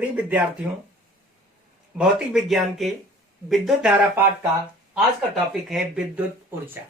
प्रिय विद्यार्थियों, भौतिक विज्ञान के विद्युत धारा पाठ का आज का टॉपिक है विद्युत ऊर्जा,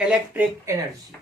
इलेक्ट्रिक एनर्जी।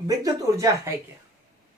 विद्युत ऊर्जा है क्या,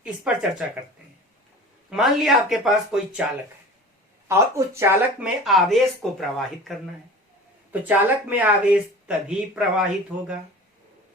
इस पर चर्चा करते हैं। मान लिया आपके पास कोई चालक है और उस चालक में आवेश को प्रवाहित करना है, तो चालक में आवेश तभी प्रवाहित होगा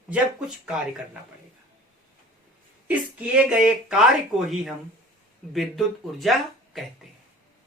जब कुछ कार्य करना पड़ेगा। इस किए गए कार्य को ही हम विद्युत ऊर्जा कहते हैं।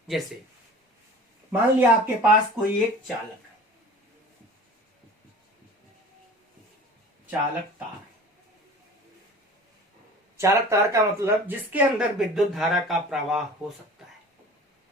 जैसे मान लिया आपके पास कोई एक चालक है, चालक तार। चालक तार का मतलब जिसके अंदर विद्युत धारा का प्रवाह हो सकता है,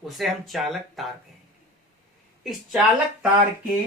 उसे हम चालक तार कहेंगे। इस चालक तार के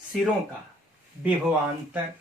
सिरों का विभवांतर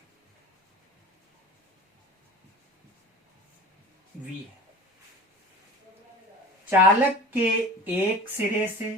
V है। चालक के एक सिरे से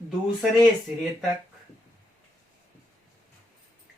दूसरे सिरे तक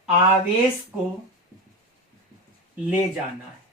आवेश को ले जाना है।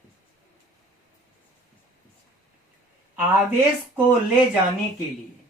आवेश को ले जाने के लिए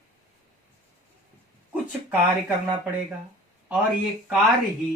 कुछ कार्य करना पड़ेगा और ये कार्य ही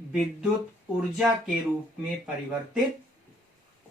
विद्युत ऊर्जा के रूप में परिवर्तित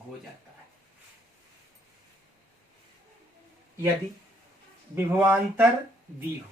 हो जाता है। यदि विभवांतर V हो,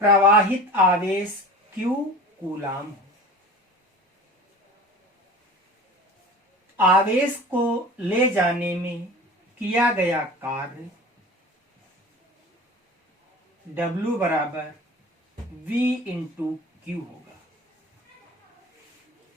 प्रवाहित आवेश Q कूलाम हो, आवेश को ले जाने में किया गया कार्य W बराबर V इंटू Q होगा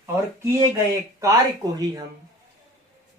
और किए गए कार्य को ही हम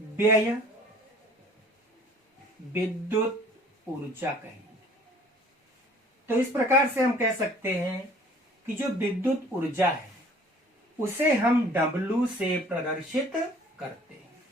व्यय विद्युत ऊर्जा कहेंगे। तो इस प्रकार से हम कह सकते हैं कि जो विद्युत ऊर्जा है उसे हम W से प्रदर्शित करते हैं।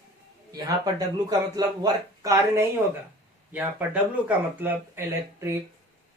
यहां पर W का मतलब वर्क, कार्य नहीं होगा। यहां पर W का मतलब इलेक्ट्रिक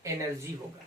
एनर्जी होगा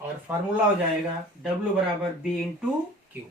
और फॉर्मूला हो जाएगा W बराबर B इंटू Q।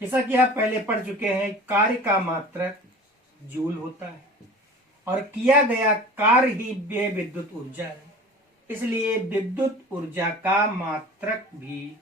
जैसा कि आप पहले पढ़ चुके हैं, कार्य का मात्रक जूल होता है और किया गया कार्य ही व्यय विद्युत ऊर्जा है। इसलिए विद्युत ऊर्जा का मात्रक भी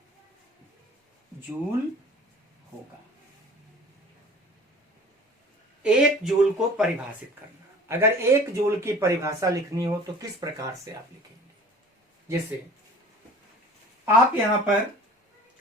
जूल होगा। एक जूल को परिभाषित करना, अगर एक जूल की परिभाषा लिखनी हो तो किस प्रकार से आप लिखेंगे? जैसे आप यहां पर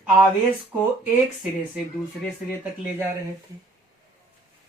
आवेश को एक सिरे से दूसरे सिरे तक ले जा रहे थे।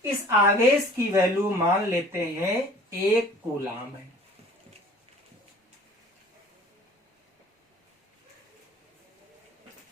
इस आवेश की वैल्यू मान लेते हैं 1 कूलाम है।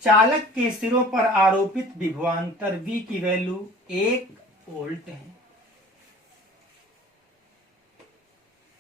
चालक के सिरों पर आरोपित विभवांतर V की वैल्यू 1 वोल्ट है।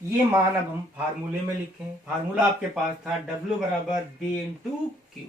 ये मान अब हम फार्मूले में लिखें। फार्मूला आपके पास था W बराबर B इंटू Q।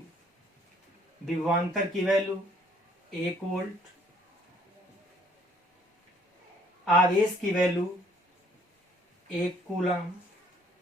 विभवांतर की वैल्यू 1 वोल्ट, आवेश की वैल्यू 1 कूलाम।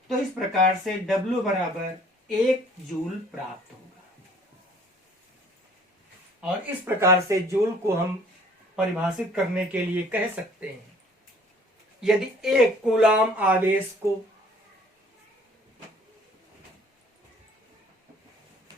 तो इस प्रकार से W बराबर 1 जूल प्राप्त होगा और इस प्रकार से जूल को हम परिभाषित करने के लिए कह सकते हैं, यदि 1 कूलाम आवेश को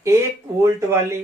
1 वोल्ट वाले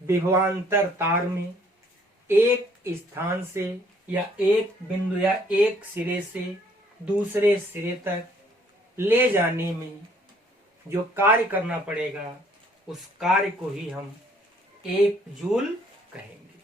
विभवांतर तार में एक स्थान से या एक बिंदु या एक सिरे से दूसरे सिरे तक ले जाने में जो कार्य करना पड़ेगा, उस कार्य को ही हम 1 जूल कहेंगे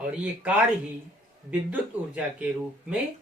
और ये कार्य ही विद्युत ऊर्जा के रूप में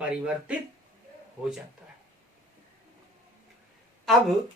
परिवर्तित हो जाता है। अब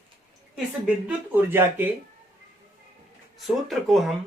इस विद्युत ऊर्जा के सूत्र को हम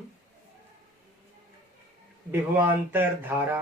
विभवांतर, धारा,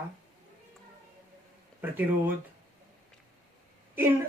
प्रतिरोध, इन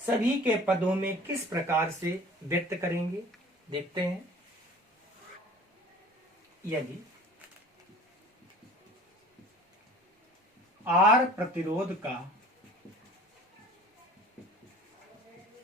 सभी के पदों में किस प्रकार से व्यक्त करेंगे, देखते हैं। यदि R प्रतिरोध का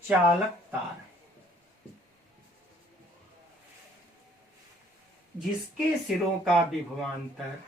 चालक तार जिसके सिरों का विभवांतर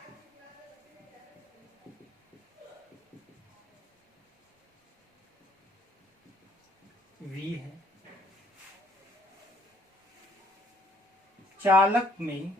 चालक में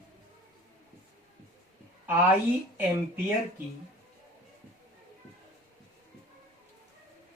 I एम्पियर की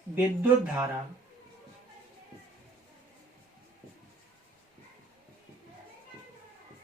विद्युत धारा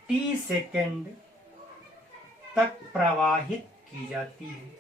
T सेकंड तक प्रवाहित की जाती है।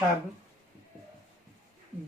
तब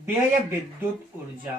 व्यय विद्युत ऊर्जा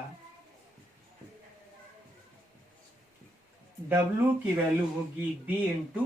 W की वैल्यू होगी B इंटू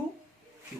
क्यू।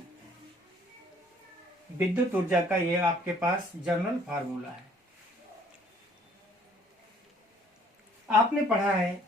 विद्युत ऊर्जा का ये आपके पास जनरल फार्मूला है। आपने पढ़ा है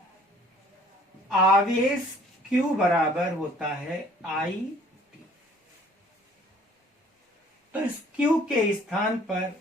आवेश Q बराबर होता है I T। तो इस Q के स्थान पर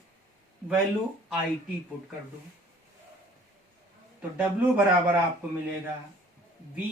वैल्यू I T पुट कर दो तो W बराबर आपको मिलेगा V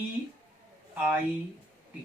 I T।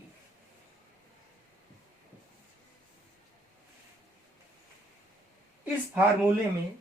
इस फार्मूले में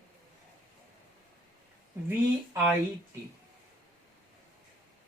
V I T,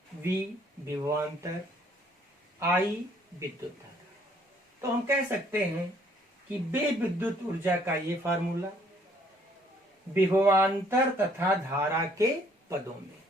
V विभवांतर, I विद्युत धारा। तो हम कह सकते हैं कि बे विद्युत ऊर्जा का ये फार्मूला विभवांतर तथा धारा के पदों में,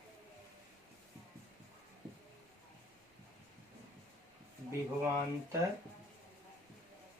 विभवांतर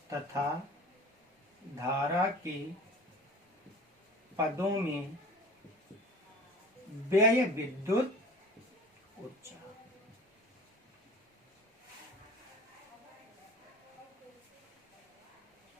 तथा धारा के पदों में व्यय विद्युत ऊर्जा।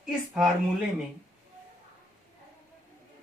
इस फार्मूले में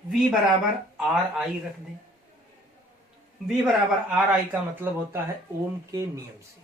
V बराबर आर आई रख दें। V बराबर आर आई का मतलब होता है ओम के नियम से,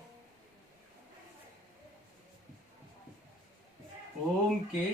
ओम के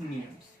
नियम से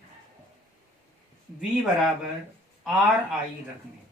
V बराबर आर आई रखने पर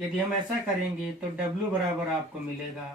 यदि हम ऐसा करेंगे तो W बराबर आपको मिलेगा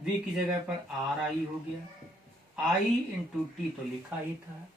V की जगह पर आर आई हो गया, I इंटू टी तो लिखा ही था।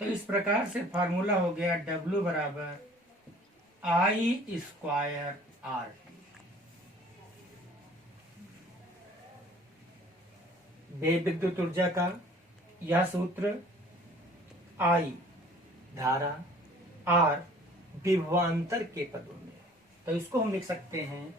तो इस प्रकार से फार्मूला हो गया W बराबर I स्क्वायर आर टी। बे विद्युत ऊर्जा का यह सूत्र I धारा, R विभवांतर के पदों में, तो इसको हम लिख सकते हैं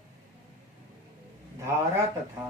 धारा तथा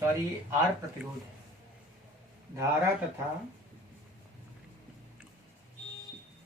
R प्रतिरोध है, धारा तथा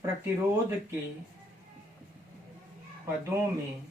प्रतिरोध के पदों में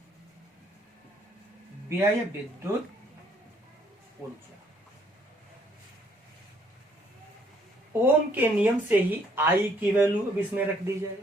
व्यय विद्युत ऊर्जा। ओम के नियम से ही I की वैल्यू अब इसमें रख दी जाए।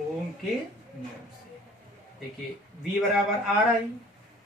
ओम के नियम से देखिए V बराबर आर आई,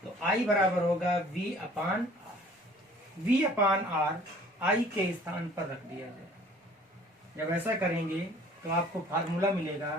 तो I बराबर होगा V upon R. V upon R I के स्थान पर रख दिया जाए। जब ऐसा करेंगे तो आपको फार्मूला मिलेगा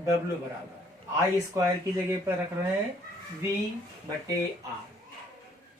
W बराबर I स्क्वायर की जगह पर रख रहे हैं V बटे आर।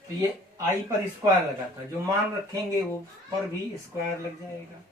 तो ये I पर स्क्वायर लगा था, जो मान रखेंगे वो पर भी स्क्वायर लग जाएगा।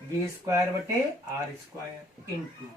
V स्क्वायर बटे आर स्क्वायर इंटू,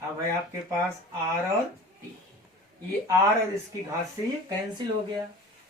अब है आपके पास R और T। ये R और इसकी घात से ये कैंसिल हो गया।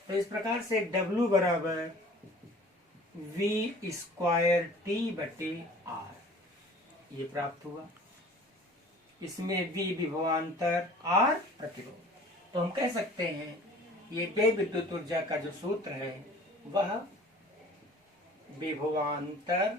तो इस प्रकार से W बराबर V स्क्वायर T बटे R ये प्राप्त हुआ। इसमें V विभवांतर, R प्रतिरोध। तो हम कह सकते हैं ये बे विद्युत ऊर्जा का जो सूत्र है वह विभवांतर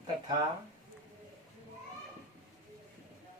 तथा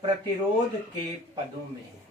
प्रतिरोध के पदों में है।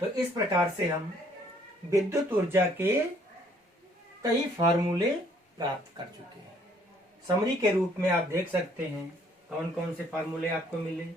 तो इस प्रकार से हम विद्युत ऊर्जा के कई फार्मूले प्राप्त कर चुके हैं। समरी के रूप में आप देख सकते हैं कौन कौन से फार्मूले आपको मिले।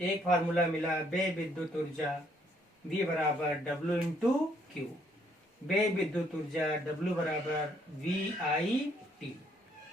एक फार्मूला मिला बे विद्युत ऊर्जा V बराबर W इंटू क्यू, बे विद्युत ऊर्जा W बराबर V I T,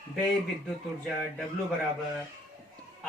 बे विद्युत ऊर्जा W बराबर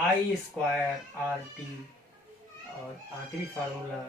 I स्क्वायर आर टी, और आखिरी formula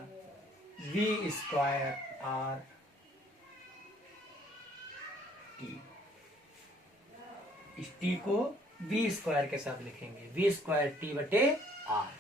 V square R T. इस टी को V स्क्वायर के साथ लिखेंगे, V स्क्वायर टी बटे आर।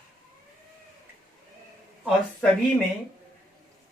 और सभी में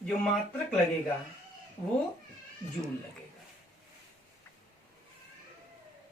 जो मात्रक लगेगा वो जूल लगेगा।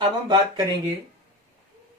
अब हम बात करेंगे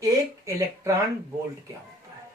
एक इलेक्ट्रॉन वोल्ट क्या होता है।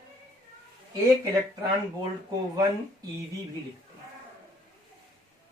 एक इलेक्ट्रॉन वोल्ट को 1 eV भी लिखते हैं।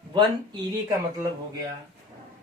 1 eV का मतलब हो गया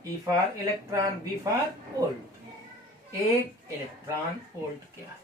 E for electron, V for volt. एक इलेक्ट्रॉन वोल्ट क्या है?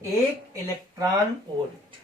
एक इलेक्ट्रॉन वोल्ट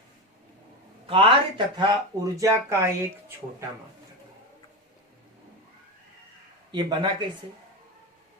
कार्य तथा ऊर्जा का एक छोटा मात्रक। ये बना कैसे?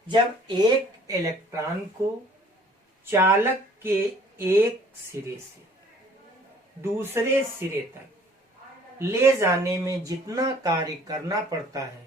जब एक इलेक्ट्रॉन को चालक के एक सिरे से दूसरे सिरे तक ले जाने में जितना कार्य करना पड़ता है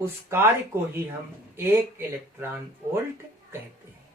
उस कार्य को ही हम एक इलेक्ट्रॉन वोल्ट कहते हैं।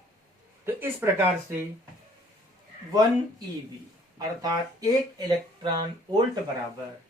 तो इस प्रकार से 1 eV अर्थात एक इलेक्ट्रॉन वोल्ट बराबर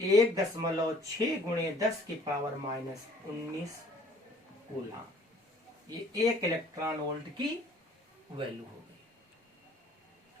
1.6 गुणे 10 की पावर -19 कूलाम। ये एक इलेक्ट्रॉन वोल्ट की वैल्यू हो गई।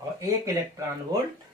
और एक इलेक्ट्रॉन वोल्ट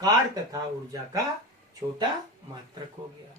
कार्य तथा ऊर्जा का छोटा मात्रक हो गया।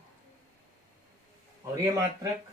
और ये मात्रक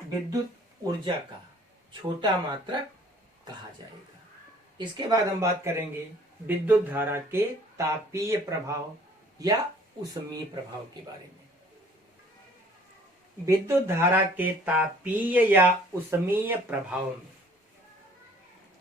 विद्युत ऊर्जा का छोटा मात्रक कहा जाएगा। इसके बाद हम बात करेंगे विद्युत धारा के तापीय प्रभाव या ऊष्मीय प्रभाव के बारे में। विद्युत धारा के तापीय या ऊष्मीय प्रभाव में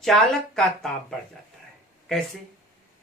चालक का ताप बढ़ जाता है। कैसे?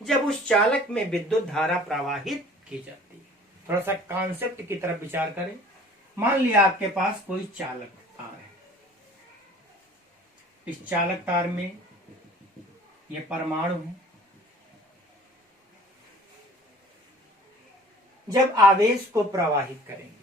जब उस चालक में विद्युत धारा प्रवाहित की जाती है। थोड़ा सा कॉन्सेप्ट की तरफ विचार करें। मान लिया आपके पास कोई चालक तार है। इस चालक तार में ये परमाणु है। जब आवेश को प्रवाहित करेंगे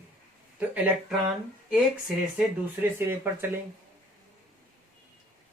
तो इलेक्ट्रॉन एक सिरे से दूसरे सिरे पर चलेंगे।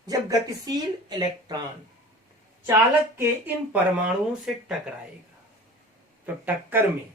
जब गतिशील इलेक्ट्रॉन चालक के इन परमाणुओं से टकराएगा तो टक्कर में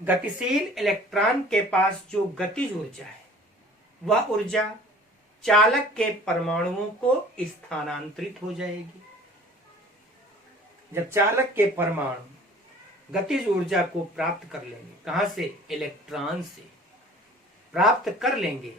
गतिशील इलेक्ट्रॉन के पास जो गतिज ऊर्जा है वह ऊर्जा चालक के परमाणुओं को स्थानांतरित हो जाएगी। जब चालक के परमाणु गतिज ऊर्जा को प्राप्त कर लेंगे, कहां से? इलेक्ट्रॉन से प्राप्त कर लेंगे,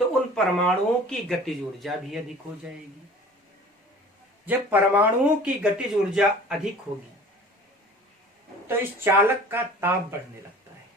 तो उन परमाणुओं की गतिज ऊर्जा भी अधिक हो जाएगी। जब परमाणुओं की गतिज ऊर्जा अधिक होगी तो इस चालक का ताप बढ़ने लगता है।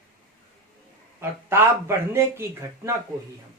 और ताप बढ़ने की घटना को ही हम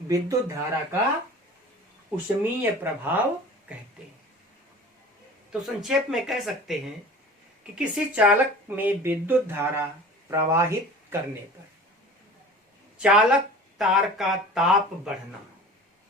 विद्युत धारा का ऊष्मीय प्रभाव कहते हैं। तो संक्षेप में कह सकते हैं कि किसी चालक में विद्युत धारा प्रवाहित करने पर चालक तार का ताप बढ़ना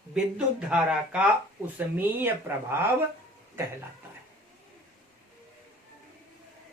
विद्युत धारा का ऊष्मीय प्रभाव कहलाता है।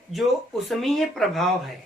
जो ऊष्मीय प्रभाव है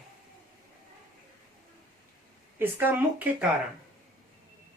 इसका मुख्य कारण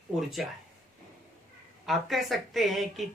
ऊर्जा है। आप कह सकते हैं कि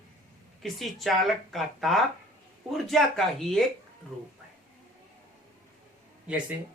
किसी चालक का ताप ऊर्जा का ही एक रूप है। जैसे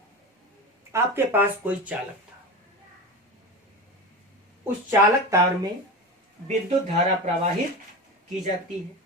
आपके पास कोई चालक था, उस चालक तार में विद्युत धारा प्रवाहित की जाती है।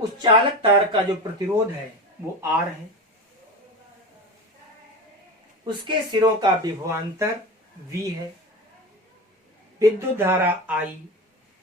उस चालक तार का जो प्रतिरोध है वो R है। उसके सिरों का विभवांतर V है। विद्युत धारा I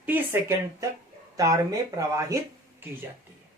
t सेकंड तक तार में प्रवाहित की जाती है।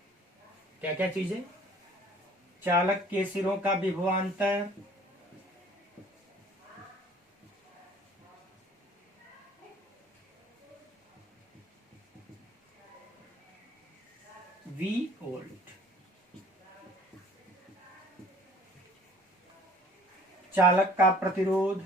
क्या क्या चीजें? चालक के सिरों का विभवांतर, V वोल्ट, चालक का प्रतिरोध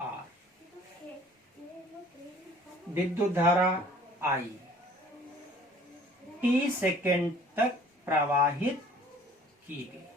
R, विद्युत धारा I t सेकंड तक प्रवाहित की गई।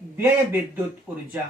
व्यय विद्युत ऊर्जा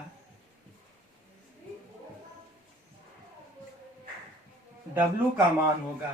W का मान होगा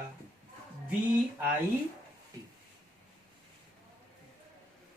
VIT।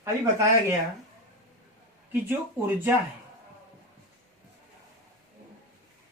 अभी बताया गया कि जो ऊर्जा है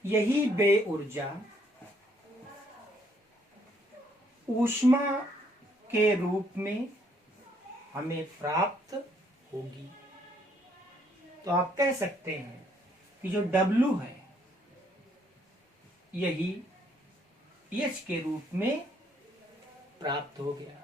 यही बे ऊर्जा ऊष्मा के रूप में हमें प्राप्त होगी। तो आप कह सकते हैं कि जो W है यही H के रूप में प्राप्त हो गया।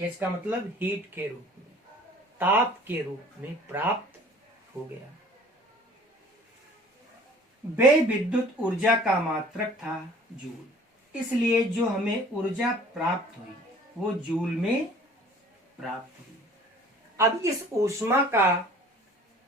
H का मतलब हीट के रूप में, ताप के रूप में प्राप्त हो गया। वे विद्युत ऊर्जा का मात्रक था जूल, इसलिए जो हमें ऊर्जा प्राप्त हुई वो जूल में प्राप्त हुई। अब इस ऊष्मा का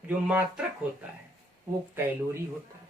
जो मात्रक होता है वो कैलोरी होता है,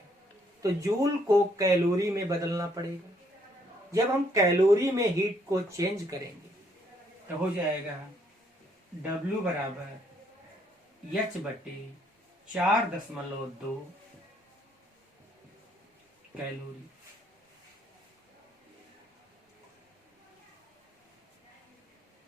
तो जूल को कैलोरी में बदलना पड़ेगा। जब हम कैलोरी में हीट को चेंज करेंगे तो हो जाएगा W बराबर H बटे 4.2 कैलोरी।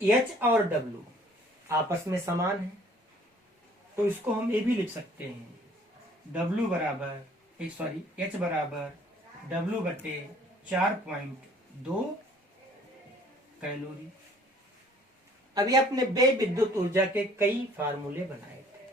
H और W आपस में समान है, तो इसको हम ये भी लिख सकते हैं W बराबर H बराबर W बटे 4.2 कैलोरी। अभी आपने बे विद्युत ऊर्जा के कई फार्मूले बनाए थे।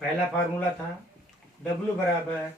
पहला फार्मूला था W बराबर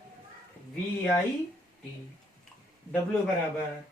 VIT, W बराबर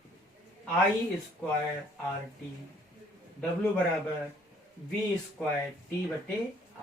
I स्क्वायर RT, W बराबर V स्क्वायर T बटे R।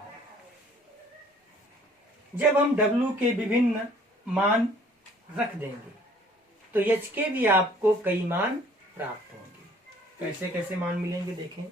जब हम W के विभिन्न मान रख देंगे तो H के भी आपको कई मान प्राप्त होंगे। कैसे कैसे मान मिलेंगे देखें।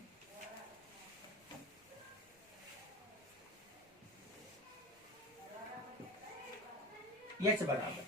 H बराबर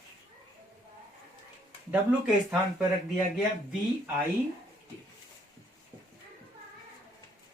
W के स्थान पर रख दिया गया VIT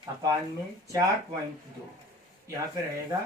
अपान में 4.2, यहाँ पे रहेगा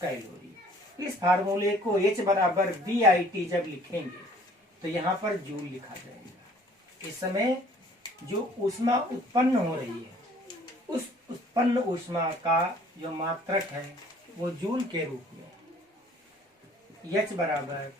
कैलोरी। इस फार्मूले को H बराबर VIT जब लिखेंगे तो यहाँ पर जूल लिखा जाएगा। इस समय जो ऊष्मा उत्पन्न हो रही है उस उत्पन्न ऊष्मा का जो मात्रक है वो जूल के रूप में। H बराबर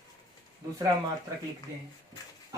दूसरा मात्रक लिख दें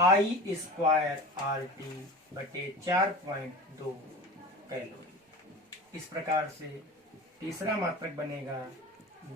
I स्क्वायर RT बटे 4.2 कैलोरी। इस प्रकार से तीसरा मात्रक बनेगा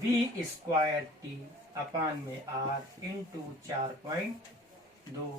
V स्क्वायर T अपान में R इंटू 4.2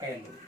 कैलोरी।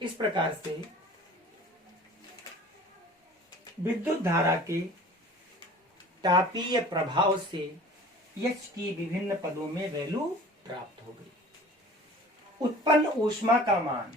इस प्रकार से विद्युत धारा के तापीय प्रभाव से H की विभिन्न पदों में वैल्यू प्राप्त हो गई। उत्पन्न ऊष्मा का मान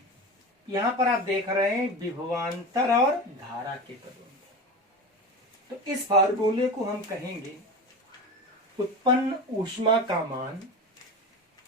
यहां पर आप देख रहे हैं विभवांतर और धारा के पदों में। तो इस फार्मूले को हम कहेंगे उत्पन्न ऊष्मा का मान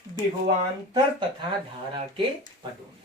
विभवांतर तथा धारा के पदों में।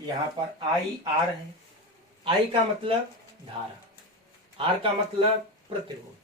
यहाँ पर IR है, I का मतलब धारा, R का मतलब प्रतिरोध।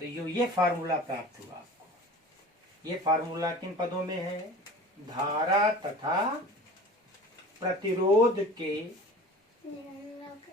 तो ये फार्मूला प्राप्त हुआ आपको। ये फार्मूला किन पदों में है? धारा तथा प्रतिरोध के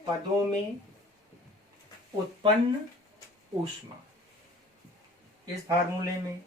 पदों में उत्पन्न ऊष्मा। इस फार्मूले में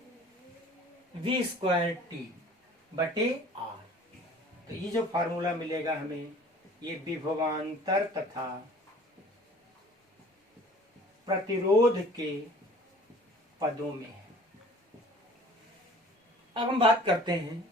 V स्क्वायर T बटे R। तो ये जो फार्मूला मिलेगा हमें ये विभवांतर तथा प्रतिरोध के पदों में है। अब हम बात करते हैं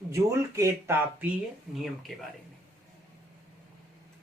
जूल के तापीय नियम के बारे में।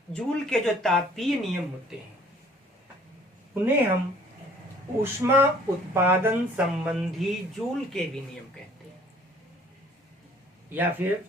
जूल के जो तापीय नियम होते हैं उन्हें हम ऊष्मा उत्पादन संबंधी जूल के भी नियम कहते हैं, या फिर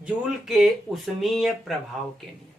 जूल के ऊष्मीय प्रभाव के नियम।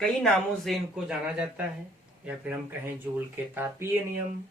कई नामों से इनको जाना जाता है, या फिर हम कहें जूल के तापीय नियम,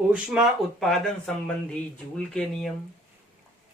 ऊष्मा उत्पादन संबंधी जूल के नियम,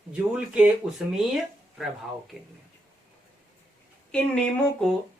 जूल के ऊष्मीय प्रभाव के नियम। इन नियमों को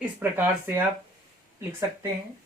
इस प्रकार से आप लिख सकते हैं।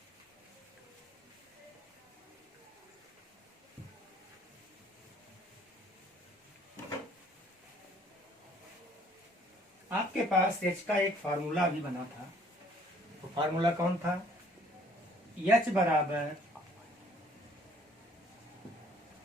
आपके पास एच का एक फार्मूला भी बना था, तो फार्मूला कौन था? एच बराबर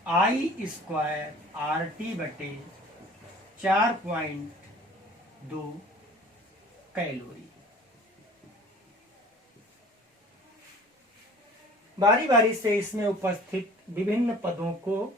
आई स्क्वायर आर टी बटे 4.2 कैलोरी। बारी बारी से इसमें उपस्थित विभिन्न पदों को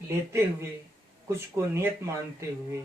लेते हुए, कुछ को नियत मानते हुए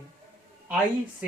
आई से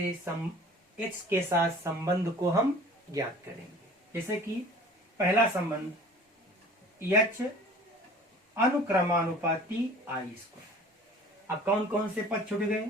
एच के साथ संबंध को हम ज्ञात करेंगे। जैसे कि पहला संबंध एच अनुक्रमानुपाती आई स्क्वायर। अब कौन कौन से पद छूट गए?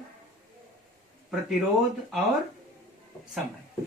प्रतिरोध और समय।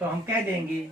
तो हम कह देंगे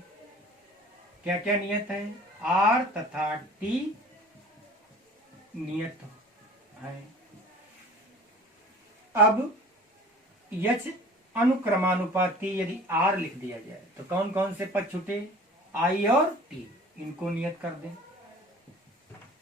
क्या क्या नियत है? आर तथा टी नियत है। अब एच अनुक्रमानुपाती यदि आर लिख दिया जाए तो कौन कौन से पद छूटे? आई और टी, इनको नियत कर दें।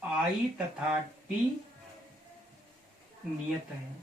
आई तथा टी नियत है।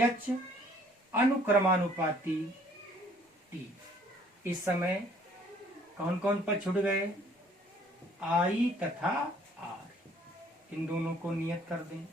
एच अनुक्रमानुपाती टी। इस समय कौन कौन पद छूट गए? आई तथा आर, इन दोनों को नियत कर दें।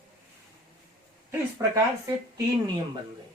तो इस प्रकार से 3 नियम बन गए।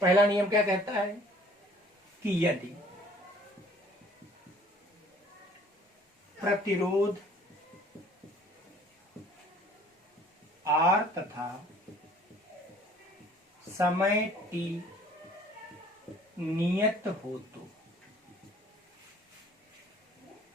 पहला नियम क्या कहता है कि यदि प्रतिरोध आर तथा समय टी नियत हो तो,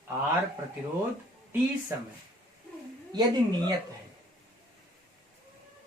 आर प्रतिरोध टी समय यदि नियत है,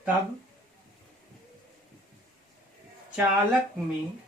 तब चालक में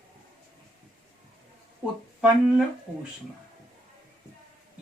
उत्पन्न ऊष्मा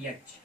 एच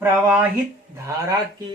प्रवाहित धारा के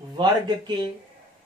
वर्ग के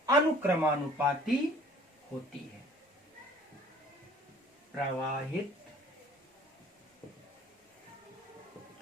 अनुक्रमानुपाती होती है। प्रवाहित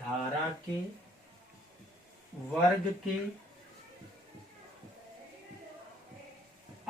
धारा के वर्ग के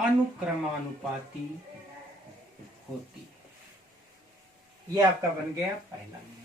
अनुक्रमानुपाती होती है। यह आपका बन गया पहला नियम।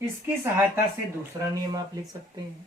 इसकी सहायता से दूसरा नियम आप लिख सकते हैं।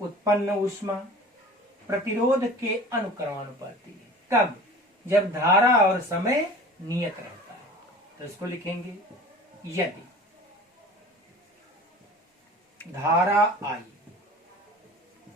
उत्पन्न ऊष्मा प्रतिरोध के अनुक्रमानुपाती है। कब? जब धारा और समय नियत रहता है। तो इसको लिखेंगे यदि धारा आई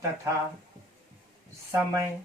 तथा समय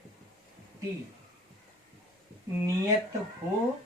टी नियत हो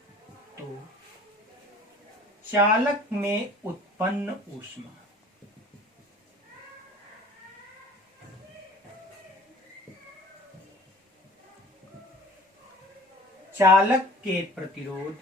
तो चालक में उत्पन्न ऊष्मा चालक के प्रतिरोध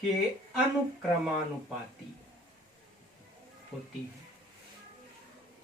के अनुक्रमानुपाती होती है।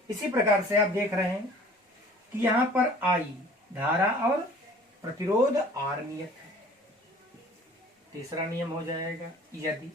इसी प्रकार से आप देख रहे हैं कि यहां पर आई धारा और प्रतिरोध आर नियत है। तीसरा नियम हो जाएगा यदि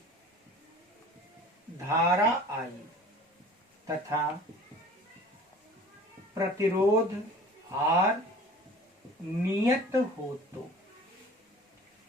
धारा आई तथा प्रतिरोध आर नियत हो तो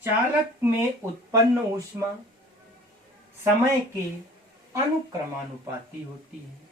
चालक में उत्पन्न ऊष्मा समय के अनुक्रमानुपाती होती है।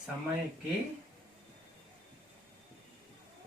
समय के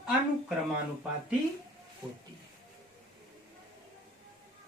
अनुक्रमानुपाती होती है।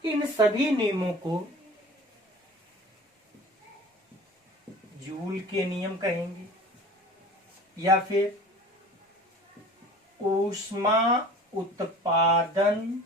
इन सभी नियमों को जूल के नियम कहेंगे या फिर ऊष्मा उत्पादन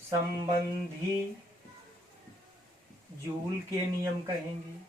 संबंधी जूल के नियम कहेंगे,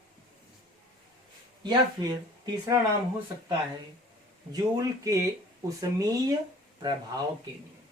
या फिर तीसरा नाम हो सकता है जूल के ऊष्मीय प्रभाव के नियम।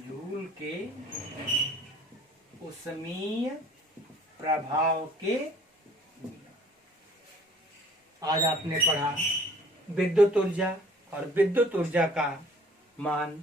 जूल के ऊष्मीय प्रभाव के नियम। आज आपने पढ़ा विद्युत ऊर्जा और विद्युत ऊर्जा का मान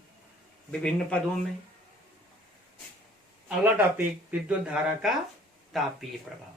विभिन्न पदों में। अगला टॉपिक विद्युत धारा का तापीय प्रभाव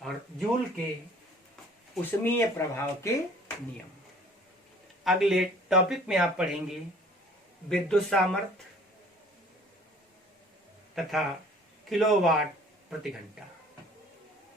और जूल के ऊष्मीय प्रभाव के नियम। अगले टॉपिक में आप पढ़ेंगे विद्युत सामर्थ्य तथा किलोवाट प्रति घंटा।